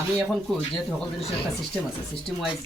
আমি এখন যেহেতু সকল জিনিসের একটা সিস্টেম আছে, সিস্টেম ওয়াইজ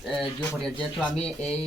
করি। যেহেতু আমি এই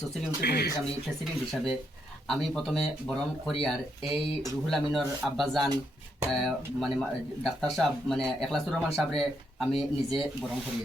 সোশ্যাল ইউনিটি কমিটির আমি প্রেসিডেন্ট হিসাবে আমি প্রথমে বরণ করি। আর এই রুহুল আমিনর আব্বাজান মানে ডাক্তার সাহেব মানে এখলাসুর রহমান সাহেবরে আমি নিজে বরণ করি।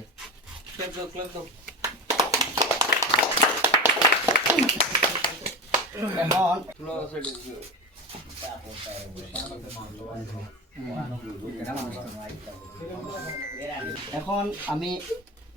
এখন আমি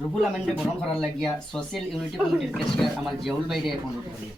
রুহুল আমিনরে বরণ করার লাগিয়া সোশ্যাল ইউনিটি কমিটির ক্যাশিয়ার আমার জিয়াউল ভাইরে অনুরোধ করি।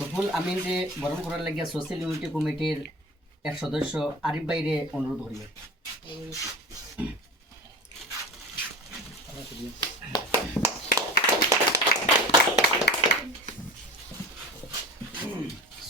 রুহুল আমিনরে বরণ করার লাগিয়া সোশ্যাল ইউনিটি কমিটির এক সদস্য আরিফ ভাইরে অনুরোধ করি।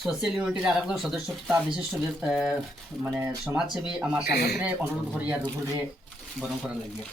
সোশ্যাল ইউনিটির আর একজন সদস্য তা বিশিষ্ট মানে সমাজসেবী আমার সাথে অনুরোধ করি আর রুহুলরে বরণ করার লাগিয়ে।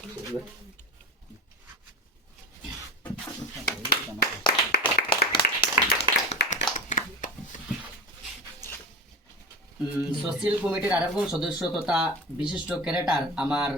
সোশ্যাল কমিটির আর একজন সদস্য তথা বিশিষ্ট ক্যারেটার আমার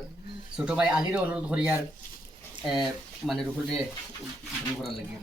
ছোট ভাই আলীর অনুরোধ করি আর মানে রুহুলরে বরণ করার লাগিয়ে।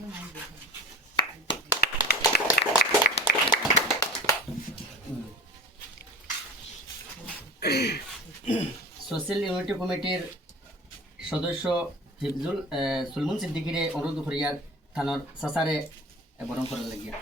সোশ্যাল ইউনিটি কমিটির সদস্য হিফজুল সুলমুন সিদ্দিকিরে অনুরোধ করিয়ার থানার সাসারে বরণ করার লাগিয়া।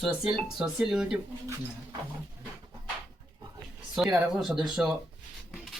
সোশ্যাল ইউনিটি আর একজন সদস্য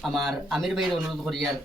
আমার আমির ভাইয়ের অনুরোধ করিয়ার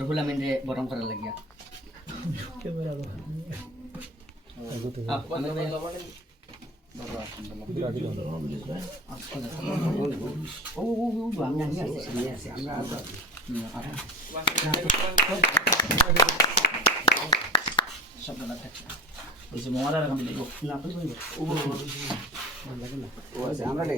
রুহুল আমিনরে বরণ করার লাগিয়া।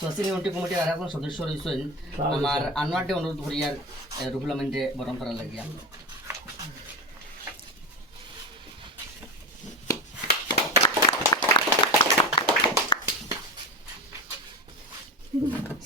সোশ্যাল ইউনিটি কমিটির আর একজন সদস্য রয়েছেন আমার আনোয়ারকে অনুরোধ করি আর রুহুল আমিনকে বরণ করার লাগিয়া।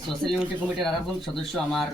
সোশ্যাল ইউনিটি কমিটির আর একজন সদস্য আমার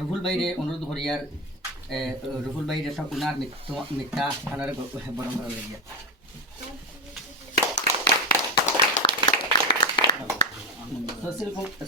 রুহুল ভাইরে অনুরোধ করি আর রুহুল ভাইয়ের একটা উনার মিথ্যা থানার বরণ করার লাগিয়া।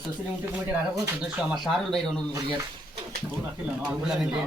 সোশ্যাল ইউনিটি কমিটির আর একজন সদস্য আমার শাহরুল ভাইয়ের অনুরোধ করি আর রুহুল আমিনকে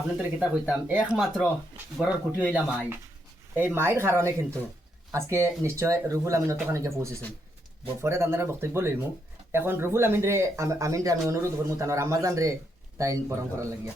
আপনাদের কিতাব হইতাম একমাত্র গড়ের খুঁটি হইলাম মাই। এই মায়ের কারণে কিন্তু আজকে নিশ্চয় রুহুল আমিন অতখানি গিয়ে পৌঁছেছেন। পরে তাদের বক্তব্য লইমু। এখন রুহুল আমিনরে আমি অনুরোধ করবো তানোর আমাজান রে তাই বরণ করার লাগিয়া।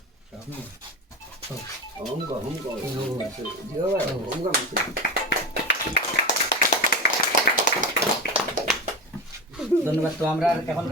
ধন্যবাদ। তো আমরা এখন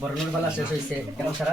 বরণের বেলা শেষ হয়েছে, এখন সারা